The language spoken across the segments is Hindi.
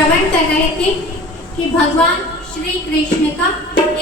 श्रवण कर रहे थे कि भगवान श्री कृष्ण का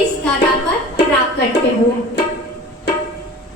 इस धरा पर प्राकट्य हुआ।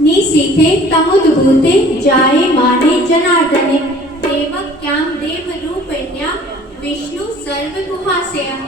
निशीथे तमुद्भूते जाये माने जनार्दने देवक्यां देव रूपिण्यां विष्णु सर्वगुहास्यः।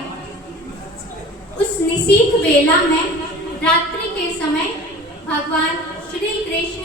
उस निशीथ वेला में रात्रि के समय भगवान श्री कृष्ण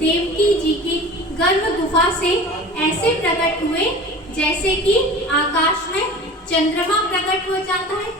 देवकी जी की गर्भ गुफा से ऐसे प्रकट हुए जैसे कि आकाश में चंद्रमा प्रकट हो जाता है,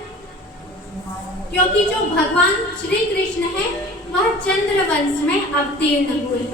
क्योंकि जो भगवान श्री कृष्ण है वह चंद्रवंश में अवतीर्ण हुए।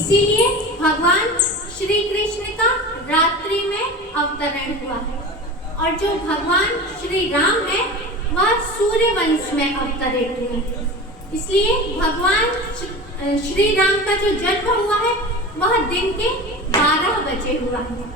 इसीलिए भगवान श्री कृष्ण का रात्रि में अवतरण हुआ है। और जो भगवान श्री राम है वह सूर्यवंश में अवतरित हुए। इसलिए भगवान श्री राम का जो जन्म हुआ है वह दिन के 12 बजे हुआ है।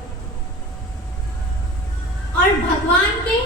और भगवान के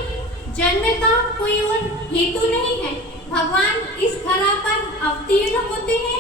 जन्म का कोई और हेतु नहीं है। भगवान इस धरा पर अवतीर्ण होते हैं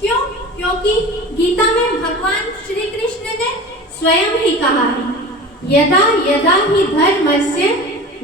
क्यों? क्योंकि गीता में भगवान श्री कृष्ण ने स्वयं ही कहा है, यदा यदा हि धर्मस्य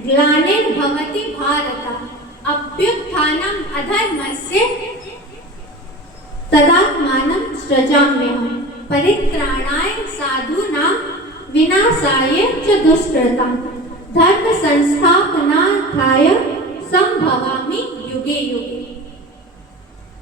ग्लानिर्भवति भारत अभ्युत्थानम् अधर्मस्य तदात्मानं सृजाम्यहम् परित्राणाय साधूनां विनाशाय च दुष्कृताम् धर्म संस्थापनार्थाय संभवामि युगे युगे।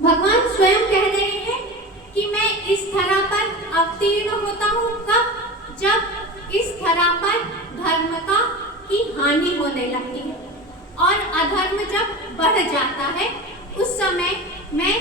भगवान स्वयं कह रहे हैं कि मैं इस धरा पर अवतीर्ण होता हूँ। कब? जब इस धरा पर धर्म का की हानि होने लगती है और अधर्म जब बढ़ जाता है उस समय मैं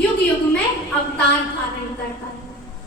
युग युग में अवतार धारण करता हूँ।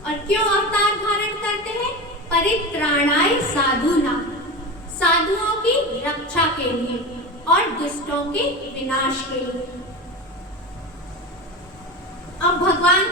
और क्यों अवतार धारण करते हैं? परित्राणाय साधूनां, साधुओं की रक्षा के लिए और दुष्टों के विनाश के लिए। अब भगवान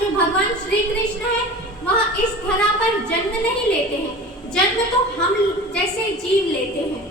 जो भगवान श्री कृष्ण है वह इस धरा पर जन्म नहीं लेते हैं। जन्म तो हम जैसे जीव लेते हैं।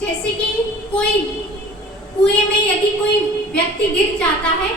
जैसे कि कोई कुएं में यदि कोई व्यक्ति गिर जाता है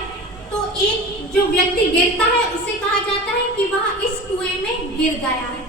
तो एक जो व्यक्ति गिरता है उसे कहा जाता है कि वह इस कुएं में गिर गया है,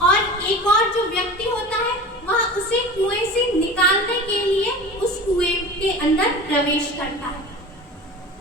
और एक और जो व्यक्ति होता है वह उसे कुएं से निकालने के लिए उस कुएं के अंदर प्रवेश करता है।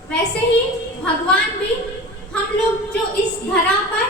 वैसे ही भगवान भी हम लोग जो इस धरा पर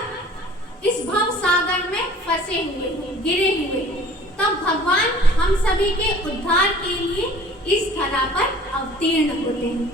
इस भव सागर में फंसे हुए हैं, गिरे हुए हैं, तब भगवान हम सभी के उद्धार के लिए इस धरा पर अवतीर्ण होते हैं।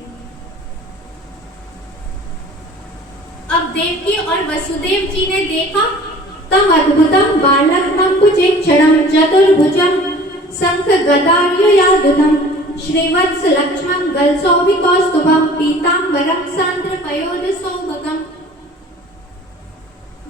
अब देवकी और वसुदेव जी ने देखा तम अद्भुतम बालकम कुचेक्षणम चतुर्भुजम शंख गदार्युयादुतम श्रीवत्स लक्ष्मण गलसौभिकौस्तुभम पीतांबरम सांद्र पयोध सौभगम।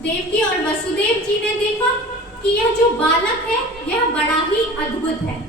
देवकी और वसुदेव जी ने देखा कि यह जो बालक है यह बड़ा ही अद्भुत है,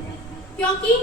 क्योंकि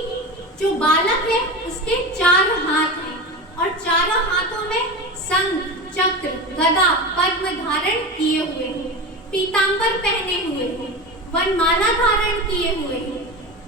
जो बालक है उसके 4 हाथ हैं और चारों हाथों में शंख, चक्र, गदा, पद्म धारण किए हुए हैं, पीतांबर पहने हुए हैं, वनमाला धारण किए हुए हैं,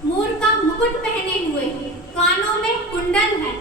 मोर का मुकुट पहने हुए हैं, कानों में कुंडल है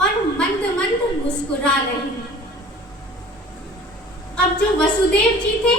और मंद मंद मुस्कुरा रहे हैं। अब जो वसुदेव जी थे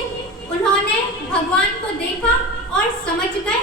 उन्होंने भगवान को देखा और समझ गए,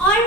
और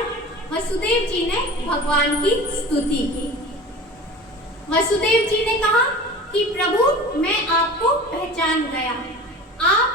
वसुदेव जी ने भगवान की स्तुति की। वसुदेव जी ने कहा कि प्रभु मैं आपको पहचान गया, आप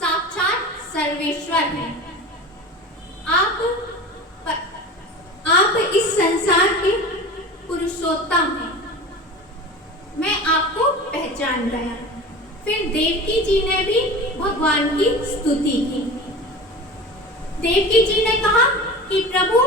साक्षात सर्वेश्वर हैं, आप इस संसार के पुरुषोत्तम हैं, मैं आपको पहचान गया। फिर देवकी जी ने भी भगवान की स्तुति की। देवकी जी ने कहा कि प्रभु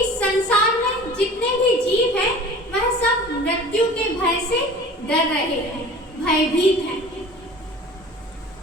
इस संसार में जितने भी जीव हैं वह सब मृत्यु के भय से डर रहे हैं, भयभीत हैं,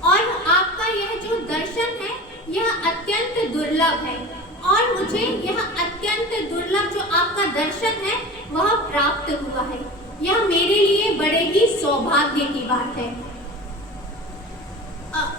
और आपका यह जो दर्शन है यह अत्यंत दुर्लभ है, और मुझे यह अत्यंत दुर्लभ जो आपका दर्शन है वह प्राप्त हुआ है। यह मेरे लिए बड़े ही सौभाग्य की बात है।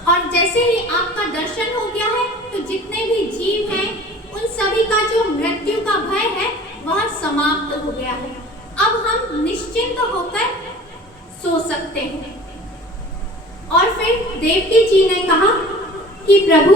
और जैसे ही आपका दर्शन हो गया है तो जितने भी जीव हैं उन सभी का जो मृत्यु का भय है वह समाप्त हो गया है। अब हम निश्चिंत होकर सो सकते हैं। और फिर देवकी जी ने कहा कि प्रभु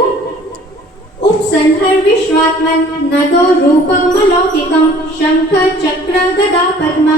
ओम संहर विश्वात्मन नदो रूपमलौकिकं शंख चक्र गदा पद्म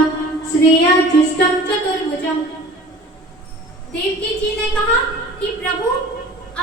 श्रेया जुष्टम चतुर्भुजम। देवकी जी ने कहा कि प्रभु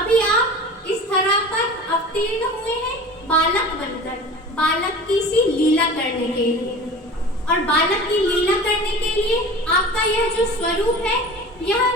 अभी आप इस धरा पर अवतीर्ण हुए हैं बालक बनकर, बालक की सी लीला करने के लिए। और बालक की लीला करने के लिए आपका यह जो स्वरूप है यह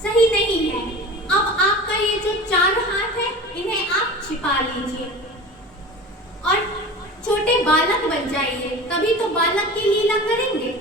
सही नहीं है। अब आपका ये जो 4 हाथ है इन्हें आप छिपा लीजिए और छोटे बालक बन जाइए, तभी तो बालक की लीला करेंगे।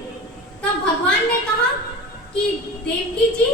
तब भगवान ने कहा कि देवकी जी,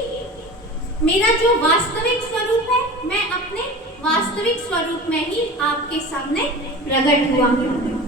मेरा जो वास्तविक स्वरूप है मैं अपने वास्तविक स्वरूप में ही आपके सामने प्रकट हुआ हूँ,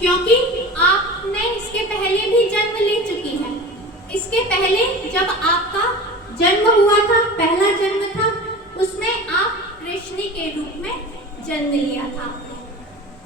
क्योंकि आपने इसके पहले भी जन्म ले चुकी है। इसके पहले जब आपका जन्म हुआ था, पहला जन्म था, उसमें आप कृष्ण के रूप में जन्म लिया था।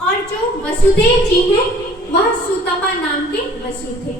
और जो वसुदेव जी हैं वह सुतपा नाम के वसु थे।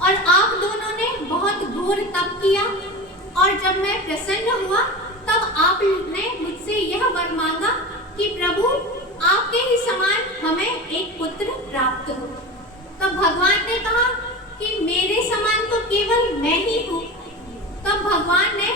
और आप दोनों ने बहुत घोर तप किया और जब मैं प्रसन्न हुआ तब आपने मुझसे यह वर मांगा कि प्रभु आपके ही समान हमें एक पुत्र प्राप्त हो। तब भगवान ने कहा कि मेरे समान तो केवल मैं ही हूँ। तब भगवान ने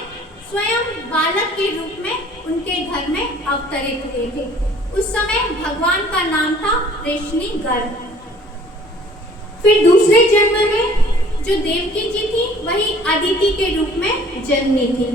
स्वयं बालक के रूप में उनके घर में अवतरित हुए थे। उस समय भगवान का नाम था कृष्णी गर्भ। फिर दूसरे जन्म में जो देवकी जी थी वही अदिति के रूप में जन्मी थी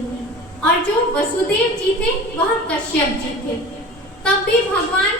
और जो वसुदेव जी थे वह कश्यप जी थे। तब भी भगवान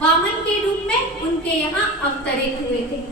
वामन के रूप में उनके यहाँ अवतरित हुए थे।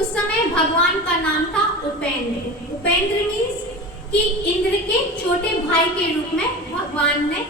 उस समय भगवान का नाम था उपेंद्र। उपेंद्र मीन्स कि इंद्र के छोटे भाई के रूप में भगवान ने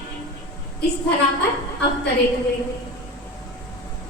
इस धरा पर अवतरित हुए थे।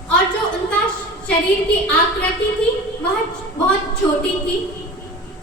और जो उनका शरीर की आकृति थी वह बहुत छोटी थी,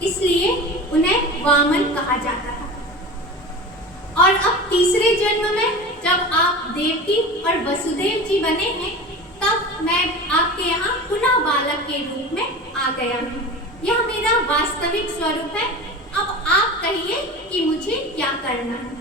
इसलिए उन्हें वामन कहा जाता था। और अब तीसरे जन्म में जब आप देवकी और वसुदेव जी बने हैं तब मैं आपके यहाँ पुनः बालक के रूप में आ गया हूँ। यह मेरा वास्तविक स्वरूप है। अब आप कहिए कि मुझे क्या करना है।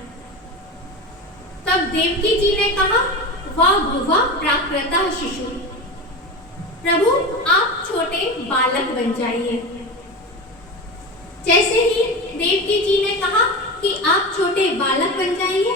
तब देवकी जी ने कहा, वाह भुवा प्राकृतः शिशु, प्रभु आप छोटे बालक बन जाइए। जैसे ही देवकी जी ने कहा कि आप छोटे बालक बन जाइए,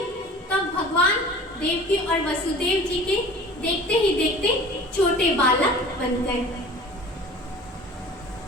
तब भगवान देवकी और वसुदेव जी के देखते ही देखते छोटे बालक बन गए।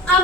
अब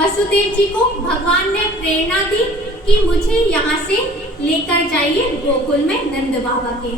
वसुदेव जी को भगवान ने प्रेरणा दी कि मुझे यहाँ से लेकर जाइए गोकुल में नंद बाबा के।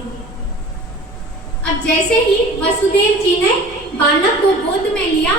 अब जैसे ही वसुदेव जी ने बालक को गोद में लिया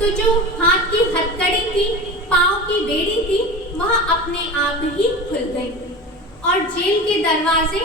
तो जो हाथ की हथकड़ी थी, पांव की बेड़ी थी, वह अपने आप ही खुल गई और जेल के दरवाजे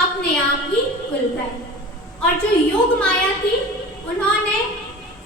अपने आप ही खुल गए। और जो योग माया थी उन्होंने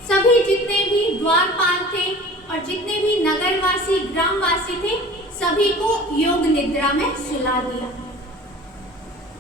सभी जितने भी द्वारपाल थे और जितने भी नगरवासी ग्रामवासी थे सभी को योग निद्रा में सुला दिया।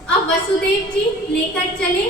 अब वसुदेव जी लेकर चले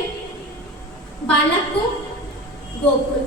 बालक को गोकुल,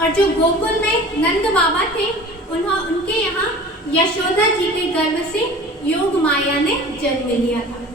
और जो गोकुल में नंद बाबा थे उनके यहाँ यशोदा जी के गर्भ से योग माया ने जन्म लिया था।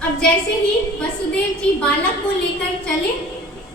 अब जैसे ही वसुदेव जी बालक को लेकर चले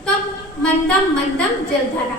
तब मंदम मंदम जल धरा,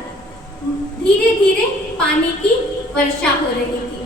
धीरे धीरे पानी की वर्षा हो रही थी।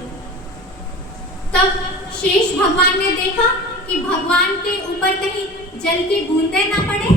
तब शेष भगवान ने देखा कि भगवान के ऊपर कहीं जल की बूंदें ना पड़े,